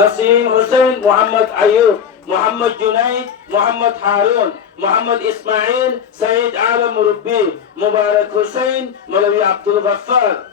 Hasim Hussein Muhammad Ayub, Muhammad Junaid, Muhammad Harun, Muhammad Ismail, Said Alam Murubbi, Mubarak Hussein, Malawi Abdul Ghaffar,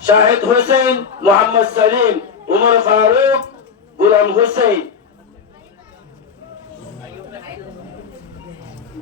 Shahid Hussein, Muhammad Salim, Umar Farooq, Gulam Hussein,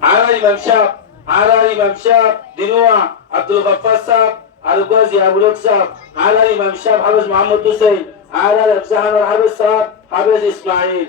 Ala Imam Shab, Dinua, Abdul Ghaffar Sahab, Al-Ghazi Abulok Sahab, Ala Imam Shab, Hafiz Muhammad Hussein, Ala Al-Abzahan Al-Hafiz Sahab, Hafiz Ismail.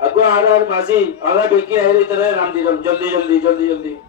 Agu Ala Al-Mazi, Allah Beki Ahli Tarah Ram Dilam, Jaldi.